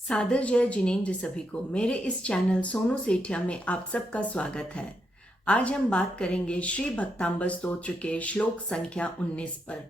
सादर जय जिनेंद्र सभी को मेरे इस चैनल सोनू सेठिया में आप सबका स्वागत है। आज हम बात करेंगे श्री भक्तांबर स्तोत्र के श्लोक संख्या 19 पर।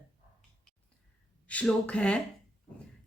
श्लोक है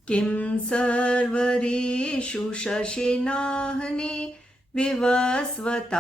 किम सर्वरीषु शशिनाहनि विवस्वता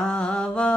वा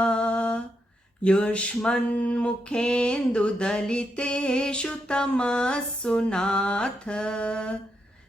युष्मन्मुखेन्दुदलितेषु तमस्सु नाथ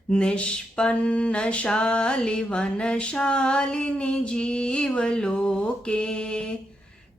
निष्पन्नशालिवनशालिनि जीवलोके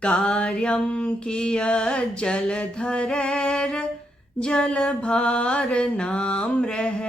कार्यं कियज्जलधरैर्जलभारनाम्रः।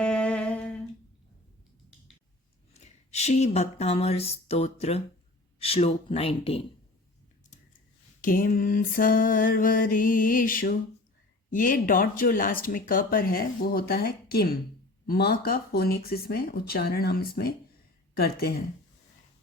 श्री भक्तामर स्तोत्र श्लोक 19। किम सर्वरीषु, ये डॉट जो लास्ट में क पर है वो होता है किम, म का फोनिक्स इसमें उच्चारण हम इसमें करते हैं।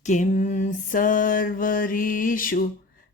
किम सर्वरीषु,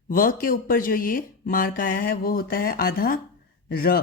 व के ऊपर जो ये मार्क आया है वो होता है आधा र,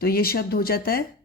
तो ये शब्द हो जाता है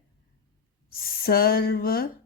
सर्वरीषु।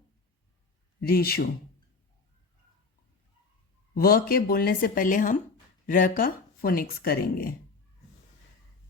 व के बोलने से पहले हम र का फोनिक्स करेंगे।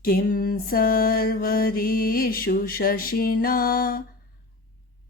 किम सर्वरीषु शशिना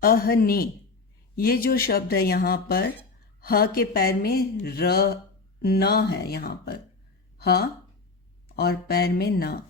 अहनि, ये जो शब्द है यहाँ पर ह के पैर में र न है, यहाँ पर ह और पैर में न,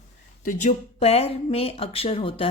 तो जो पैर में अक्षर होता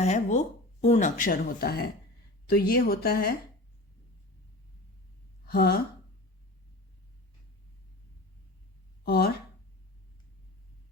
है वो पूर्ण अक्षर होता है, तो ये होता है ह और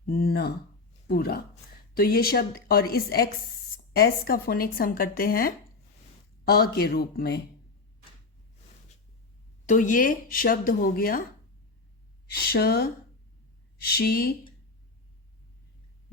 न पूरा। तो ये शब्द, और इस एस का फोनिक्स हम करते हैं अ के रूप में, तो ये शब्द हो गया श शी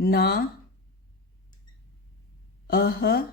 ना अह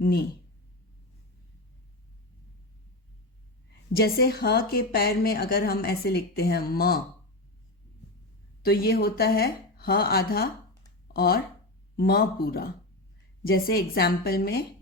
नी। जैसे ह के पैर में अगर हम ऐसे लिखते हैं म, तो ये होता है ह आधा और म पूरा। जैसे एग्जाम्पल में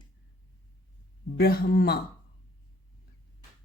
ब्रह्मा,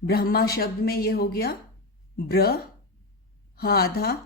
ब्रह्मा शब्द में ये हो गया ब्र ह आधा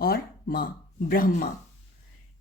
और मा, ब्रह्मा।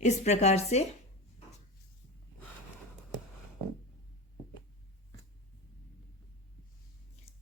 इस प्रकार से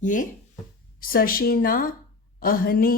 ये शशिना अहनि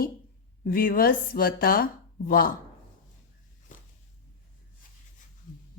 विवस्वता वा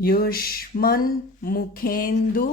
युष्मन्मुखेन्दु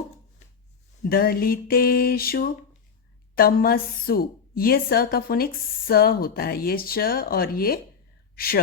दलितेषु तमस्सु, ये स का फोनिक्स स होता है, ये श और ये श।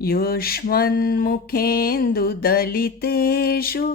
युष्मन्मुखेन्दु दलितेषु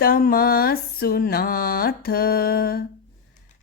तमस्सु नाथ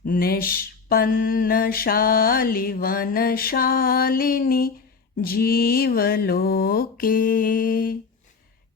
निष्पन्नशालिवनशालिनि जीवलोके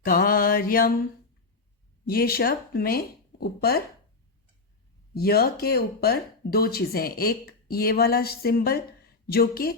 कार्यम, ये शब्द में ऊपर य के ऊपर दो चीजें, एक ये वाला सिंबल जो कि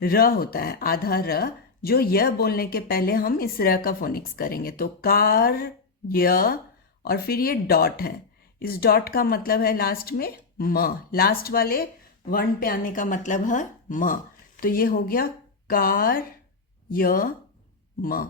र होता है आधा र, जो य बोलने के पहले हम इस र का फोनिक्स करेंगे, तो कार य, और फिर ये डॉट है, इस डॉट का मतलब है लास्ट में म, लास्ट वाले वर्ण पे आने का मतलब है म, तो ये हो गया कार य म,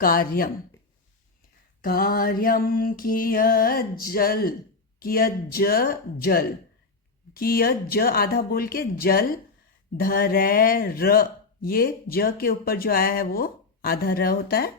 कार्यम। कार्यम कियज्जल, कियज्जल, कियज्ज आधा बोल के जल धरैर, ये ज के ऊपर जो आया है वो आधा र होता है,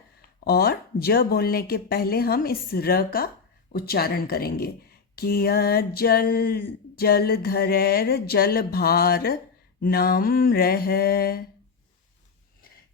और ज बोलने के पहले हम इस र का उच्चारण करेंगे। कियज्जल जलधरैर जलभार नम्रः।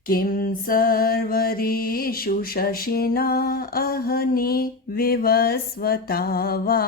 किम सर्वरीषु शशिना अहनि विवस्वता वा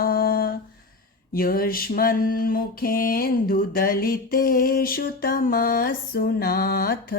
युष्मन्मुखेन्दुदलितेषु तमस्सु नाथ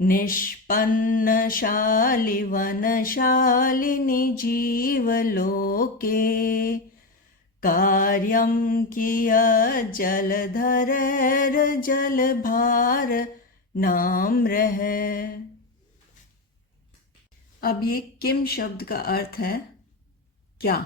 निष्पन्नशालिवनशालिनि जीवलोके कार्यं कियज्जलधरैर्जलभार नाम्रः। अब ये किम शब्द का अर्थ है क्या।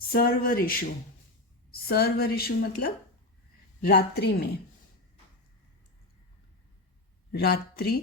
सर्वऋषु, सर्वऋषु मतलब रात्रि में, रात्रि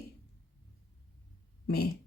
में।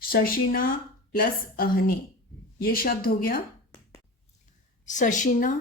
शशिना प्लस अहनी, ये शब्द हो गया शशिना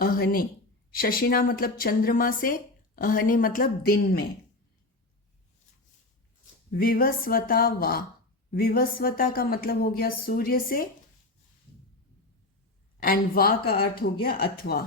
अहनी। शशिना मतलब चंद्रमा से, अहनी मतलब दिन में। विवस्वता वा, विवस्वता का मतलब हो गया सूर्य से, एंड वा का अर्थ हो गया अथवा।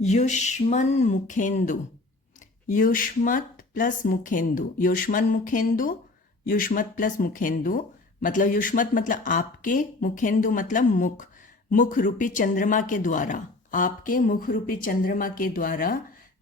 युष्मन मुखेंदु, युष्मत प्लस मुखेंदु, युष्मन मुखेंदु, युष्मत प्लस मुखेंदु मतलब युष्मत मतलब आपके, मुखेंदु मतलब मुख, मुख रूपी चंद्रमा के द्वारा, आपके मुख रूपी चंद्रमा के द्वारा।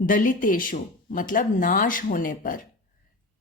दलितेषु मतलब नाश होने पर।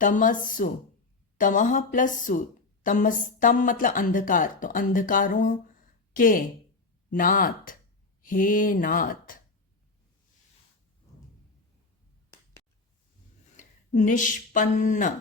तमस्सु, तमह प्लस सु, तमस, तम मतलब अंधकार, तो अंधकारों के नाथ, हे नाथ। निष्पन्न,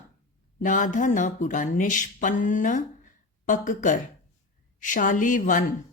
नाधा न पूरा, निष्पन्न पककर। शालीवन,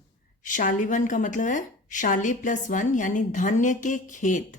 शालीवन का मतलब है शाली प्लस वन यानी धान्य के खेत।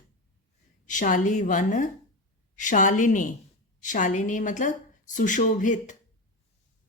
शालीवन। शालिनी, शालिनी मतलब सुशोभित।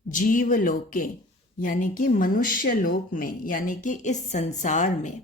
जीवलोके यानी कि मनुष्य लोक में, यानी कि इस संसार में।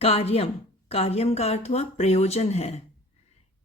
कार्यम, कार्यम का अर्थ हुआ प्रयोजन है।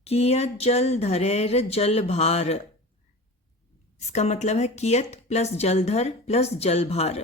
कियत जल धरेर जल भार, इसका मतलब है कियत प्लस जलधर प्लस जलभार।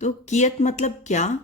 तो कियत मतलब क्या,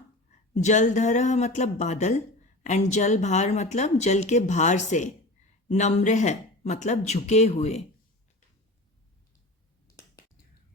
जलधर मतलब बादल, एंड जलभार मतलब जल के भार से। नम्र है मतलब झुके हुए।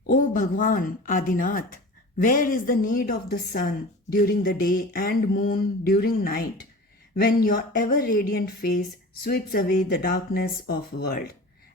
O Bhagwan Adinath, where is the need of the sun during the day and moon during night, when your ever radiant face sweeps away the darkness of world?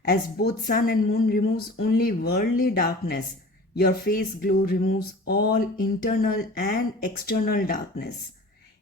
As both sun and moon removes only worldly darkness, your face glow removes all internal and external darkness.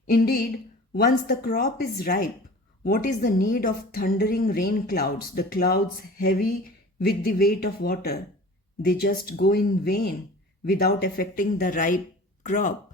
Indeed, once the crop is ripe, what is the need of thundering rain clouds, the clouds heavy with the weight of water? They just go in vain without affecting the ripe crop.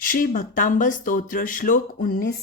Shri Bhaktamar Stotra श्लोक 19।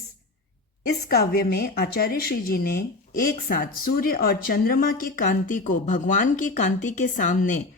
इस काव्य में आचार्य श्री जी ने एक साथ सूर्य और चंद्रमा की कांति को भगवान की कांति के सामने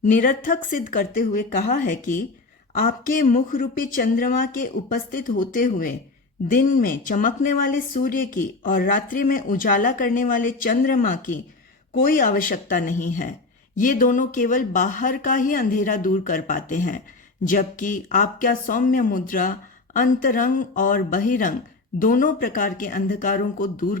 निरर्थक सिद्ध करते हुए कहा है कि आपके मुख रूपी चंद्रमा के उपस्थित होते हुए दिन में चमकने वाले सूर्य की और रात्रि में उजाला करने वाले चंद्रमा की कोई आवश्यकता नहीं है। ये दोनों केवल बाहर का ही अंधेरा दूर कर पाते हैं, जबकि आपका सौम्य मुद्रा अंतरंग और बहिरंग दोनों प्रकार के अंधकारों को दूर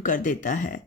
कर देता है।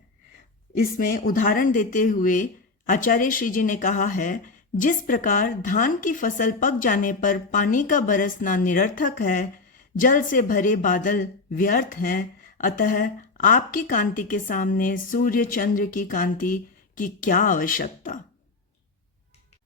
इसमें उदाहरण देते हुए आचार्य श्री जी ने कहा है, जिस प्रकार धान की फसल पक जाने पर पानी का बरसना निरर्थक है, जल से भरे बादल व्यर्थ हैं, अतः आपकी कांति के सामने सूर्य चंद्र की कांति की क्या आवश्यकता।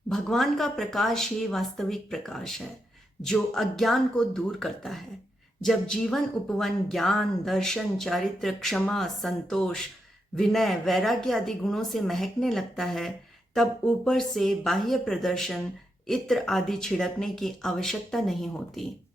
भगवान का प्रकाश ही वास्तविक प्रकाश है जो अज्ञान को दूर करता है। जब जीवन उपवन ज्ञान, दर्शन, चारित्र, क्षमा, संतोष, विनय, वैराग्य आदि गुणों से महकने लगता है, तब ऊपर से बाह्य प्रदर्शन, इत्र आदि छिड़कने की आवश्यकता नहीं होती।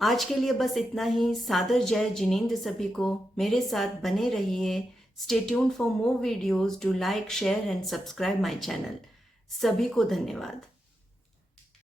आज के लिए बस इतना ही। सादर जय जिनेंद्र सभी को। मेरे साथ बने रहिए। Stay tuned for more videos. Do like, share and subscribe my channel. सभी को धन्यवाद।